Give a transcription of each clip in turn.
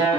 We're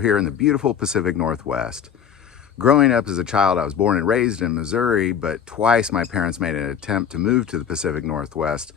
here in the beautiful Pacific Northwest. Growing up as a child, I was born and raised in Missouri, but twice my parents made an attempt to move to the Pacific Northwest.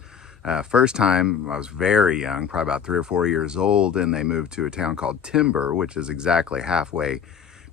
First time, I was very young, probably about 3 or 4 years old, and they moved to a town called Timber, which is exactly halfway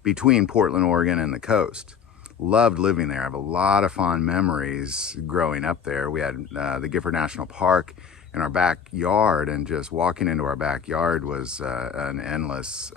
between Portland, Oregon and the coast. Loved living there. I have a lot of fond memories growing up there. We had the Gifford National Park in our backyard, and just walking into our backyard was an endless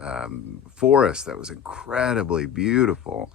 forest that was incredibly beautiful.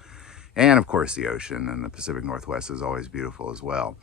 And of course the ocean, and the Pacific Northwest is always beautiful as well.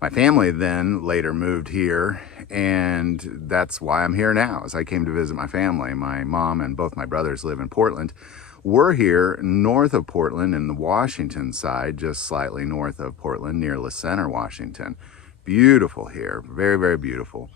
My family then later moved here, and that's why I'm here now, as I came to visit my family. My mom and both my brothers live in Portland. We're here north of Portland in the Washington side, just slightly north of Portland near La Center, Washington. Beautiful here, very, very beautiful.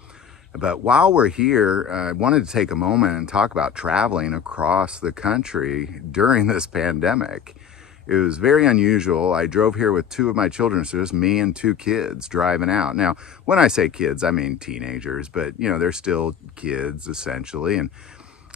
But while we're here, I wanted to take a moment and talk about traveling across the country during this pandemic. It was very unusual. I drove here with 2 of my children, so just me and 2 kids driving out. Now, when I say kids, I mean teenagers, but you know, they're still kids essentially. And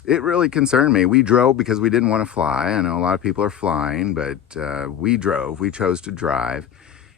it really concerned me. We drove because we didn't want to fly. I know a lot of people are flying, but we drove. We chose to drive.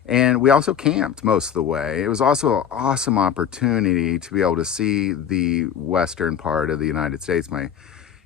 And we also camped most of the way. It was also an awesome opportunity to be able to see the western part of the United States. My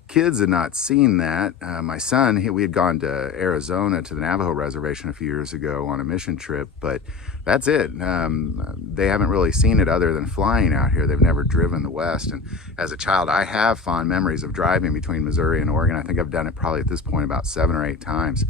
kids had not seen that. My son, we had gone to Arizona to the Navajo Reservation a few years ago on a mission trip, but that's it. They haven't really seen it other than flying out here. They've never driven the West. And as a child, I have fond memories of driving between Missouri and Oregon. I think I've done it probably at this point about 7 or 8 times.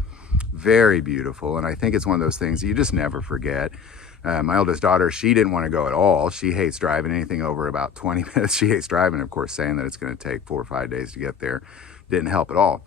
Very beautiful, and I think it's one of those things that you just never forget. My oldest daughter, she didn't want to go at all. She hates driving anything over about 20 minutes. She hates driving, of course, saying that it's going to take 4 or 5 days to get there didn't help at all.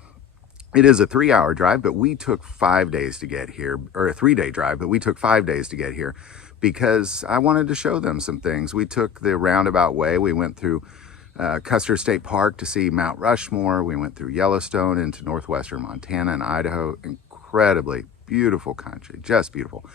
It is a 3-hour drive, but we took 5 days to get here, or a 3-day drive, but we took 5 days to get here because I wanted to show them some things. We took the roundabout way. We went through Custer State Park to see Mount Rushmore. We went through Yellowstone into northwestern Montana and Idaho. Incredibly beautiful country, just beautiful.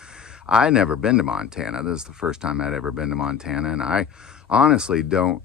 I'd never been to Montana. This is the first time I'd ever been to Montana, and I honestly didn't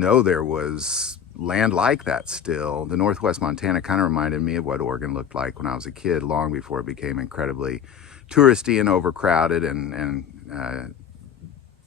know there was land like that still. The Northwest Montana kind of reminded me of what Oregon looked like when I was a kid, long before it became incredibly touristy and overcrowded and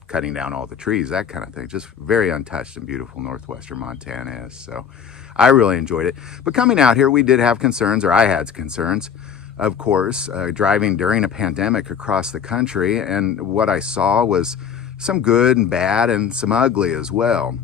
cutting down all the trees, that kind of thing. Just very untouched and beautiful northwestern Montana is. So I really enjoyed it. But coming out here, we did have concerns, or I had concerns, of course, driving during a pandemic across the country. And what I saw was some good and bad and some ugly as well.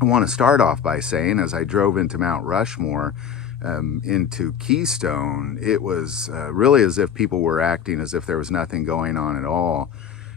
I want to start off by saying, as I drove into Mount Rushmore, into Keystone, it was really as if people were acting as if there was nothing going on at all.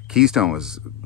Keystone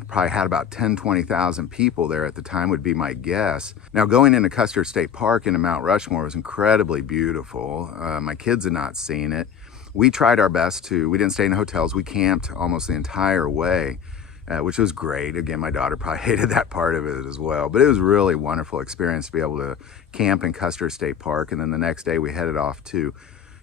probably had about 20,000 people there at the time, would be my guess. Now, going into Custer State Park into Mount Rushmore was incredibly beautiful. My kids had not seen it. We tried our best we didn't stay in hotels. We camped almost the entire way, which was great. Again, my daughter probably hated that part of it as well, but it was a really wonderful experience to be able to camp in Custer State Park. And then the next day we headed off to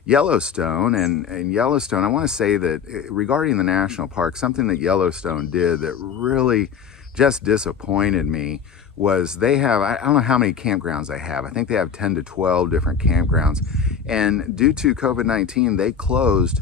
Yellowstone. And Yellowstone, I want to say that regarding the national park, something that Yellowstone did that really just disappointed me was they have, I don't know how many campgrounds they have. I think they have 10 to 12 different campgrounds. And due to COVID-19, they closed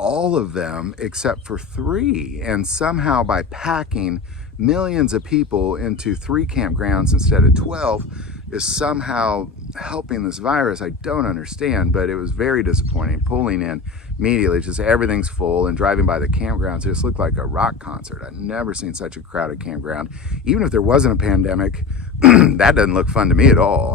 all of them except for 3. And somehow by packing millions of people into 3 campgrounds instead of 12 is somehow helping this virus. I don't understand, but it was very disappointing. Pulling in immediately, just everything's full, and driving by the campgrounds, it just looked like a rock concert. I've never seen such a crowded campground. Even if there wasn't a pandemic, that doesn't look fun to me at all.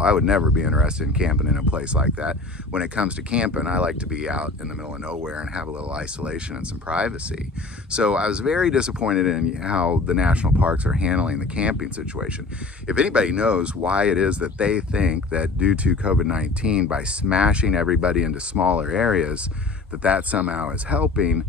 I would never be interested in camping in a place like that. When it comes to camping, I like to be out in the middle of nowhere and have a little isolation and some privacy. So I was very disappointed in how the national parks are handling the camping situation. If anybody knows why it is that they think that due to COVID-19, by smashing everybody into smaller areas, that somehow is helping,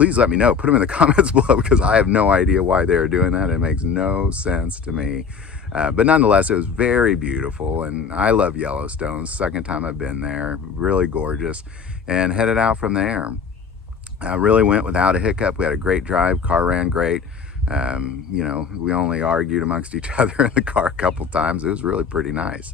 please let me know. Put them in the comments below, because I have no idea why they are doing that. It makes no sense to me. But nonetheless, it was very beautiful, and I love Yellowstone. Second time I've been there, really gorgeous, and headed out from there. I really went without a hiccup. We had a great drive, car ran great. You know, we only argued amongst each other in the car a couple times. It was really pretty nice.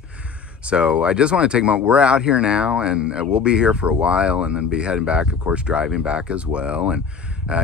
So I just want to take a moment. We're out here now, and we'll be here for a while, and then be heading back, of course, driving back as well. And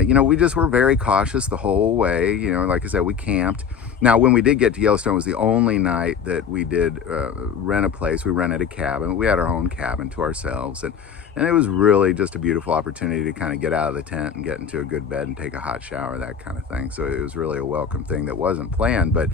you know, we just were very cautious the whole way. You know, like I said, we camped. Now, when we did get to Yellowstone, it was the only night that we did rent a place. We rented a cabin. We had our own cabin to ourselves, and it was really just a beautiful opportunity to kind of get out of the tent and get into a good bed and take a hot shower, that kind of thing. So it was really a welcome thing that wasn't planned, but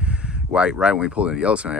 right when we pulled into Yellowstone,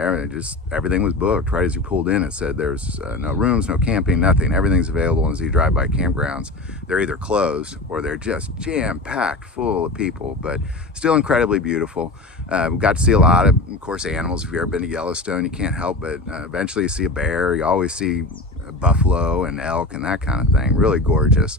everything was booked. Right as you pulled in, it said there's no rooms, no camping, nothing. Everything's available. As you drive by campgrounds, they're either closed or they're just jam-packed full of people, but still incredibly beautiful. We got to see a lot of course, animals. If you've ever been to Yellowstone, you can't help but eventually you see a bear. You always see buffalo and elk and that kind of thing. Really gorgeous.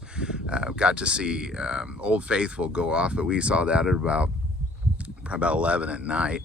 Got to see Old Faithful go off, but we saw that at probably about 11 at night.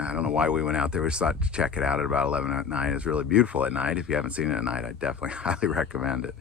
I don't know why we went out there. We just thought to check it out at about 11 at night. It's really beautiful at night. If you haven't seen it at night, I definitely highly recommend it.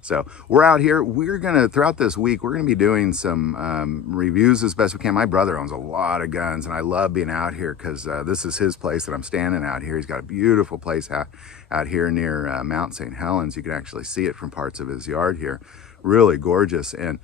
So we're out here. We're gonna, throughout this week, we're gonna be doing some reviews as best we can. My brother owns a lot of guns, and I love being out here because this is his place that I'm standing out here. He's got a beautiful place out here near Mount St. Helens. You can actually see it from parts of his yard here. Really gorgeous. And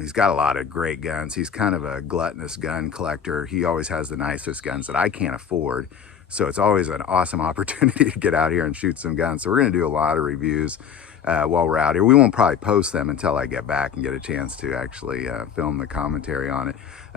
he's got a lot of great guns. He's kind of a gluttonous gun collector. He always has the nicest guns that I can't afford. So it's always an awesome opportunity to get out here and shoot some guns. So we're gonna do a lot of reviews while we're out here. We won't probably post them until I get back and get a chance to actually film the commentary on it.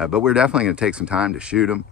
But we're definitely gonna take some time to shoot them.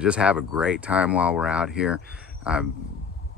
Just have a great time while we're out here.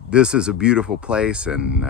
This is a beautiful place, and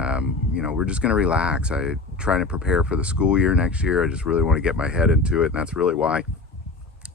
you know, we're just gonna relax. I'm trying to prepare for the school year next year. I just really want to get my head into it, and that's really why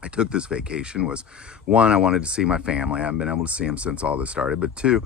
I took this vacation. Was one, I wanted to see my family. I haven't been able to see them since all this started, but two,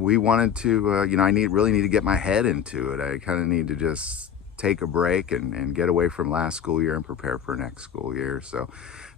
we wanted to, you know, I really need to get my head into it. I kind of need to just take a break and get away from last school year and prepare for next school year. So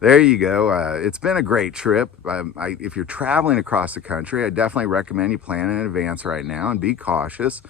there you go. It's been a great trip. If you're traveling across the country, I definitely recommend you plan in advance right now and be cautious.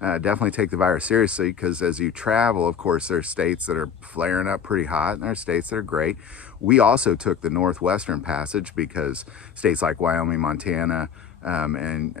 Definitely take the virus seriously, because as you travel, of course, there's states that are flaring up pretty hot, and there's states that are great. We also took the Northwestern Passage because states like Wyoming, Montana, and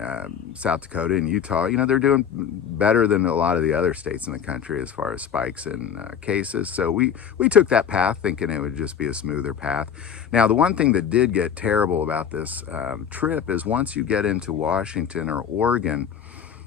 South Dakota and Utah, you know, they're doing better than a lot of the other states in the country as far as spikes in cases. So we took that path thinking it would just be a smoother path. Now, the one thing that did get terrible about this trip is once you get into Washington or Oregon,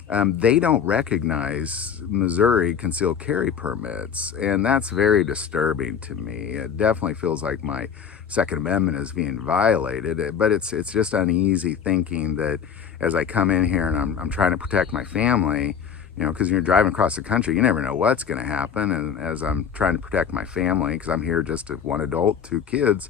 they don't recognize Missouri concealed carry permits, and that's very disturbing to me. It definitely feels like my Second Amendment is being violated, but it's just uneasy thinking that as I come in here and I'm trying to protect my family, you know, because you're driving across the country, you never know what's going to happen. And as I'm trying to protect my family, because I'm here just one adult, 2 kids,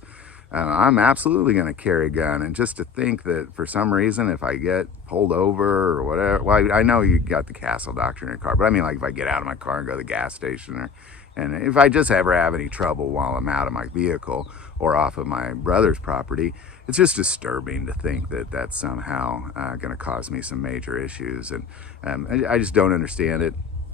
I'm absolutely going to carry a gun. And just to think that for some reason, if I get pulled over or whatever, well, I know you got the Castle Doctrine in your car, but I mean, like if I get out of my car and go to the gas station, and if I just ever have any trouble while I'm out of my vehicle or off of my brother's property, it's just disturbing to think that that's somehow going to cause me some major issues. And I just don't understand it.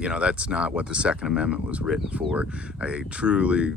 You know, that's not what the Second Amendment was written for. I truly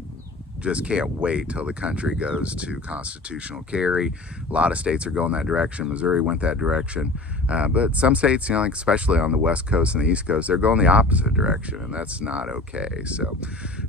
just can't wait till the country goes to constitutional carry. A lot of states are going that direction. Missouri went that direction. But some states, you know, like especially on the West Coast and the East Coast, they're going the opposite direction, and that's not okay. So,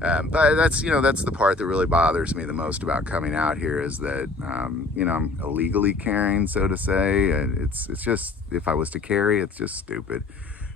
but that's, you know, that's the part that really bothers me the most about coming out here is that, you know, I'm illegally carrying, so to say. It's just, if I was to carry, it's just stupid.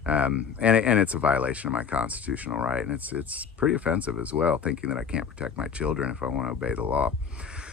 And it's a violation of my constitutional right, and it's pretty offensive as well, thinking that I can't protect my children if I want to obey the law.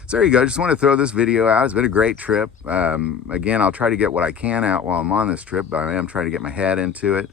So there you go. Just want to throw this video out. It's been a great trip. Again, I'll try to get what I can out while I'm on this trip, but I am trying to get my head into it.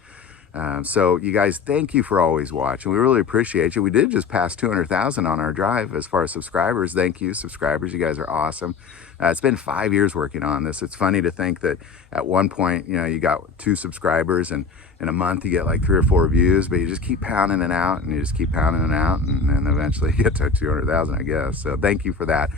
So you guys, thank you for always watching. We really appreciate you. We did just pass 200,000 on our drive as far as subscribers. Thank you, subscribers. You guys are awesome. It's been 5 years working on this. It's funny to think that at one point, you know, you got 2 subscribers and in a month you get like 3 or 4 views, but you just keep pounding it out and you just keep pounding it out, and then eventually you get to 200,000, I guess. So thank you for that.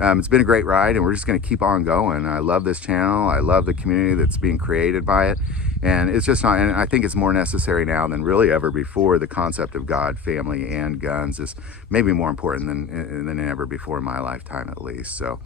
It's been a great ride, and we're just going to keep on going. I love this channel. I love the community that's being created by it. And it's just not, and I think it's more necessary now than really ever before. The concept of God, family, and guns is maybe more important than ever before in my lifetime, at least. So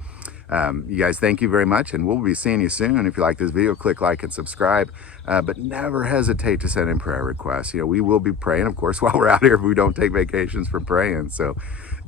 you guys, thank you very much, and we'll be seeing you soon. If you like this video, click like and subscribe, but never hesitate to send in prayer requests. You know, we will be praying, of course, while we're out here if we don't take vacations for praying. So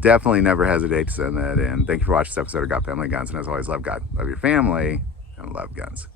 definitely never hesitate to send that in. Thank you for watching this episode of God, Family, Guns, and as always, love God, love your family, and love guns.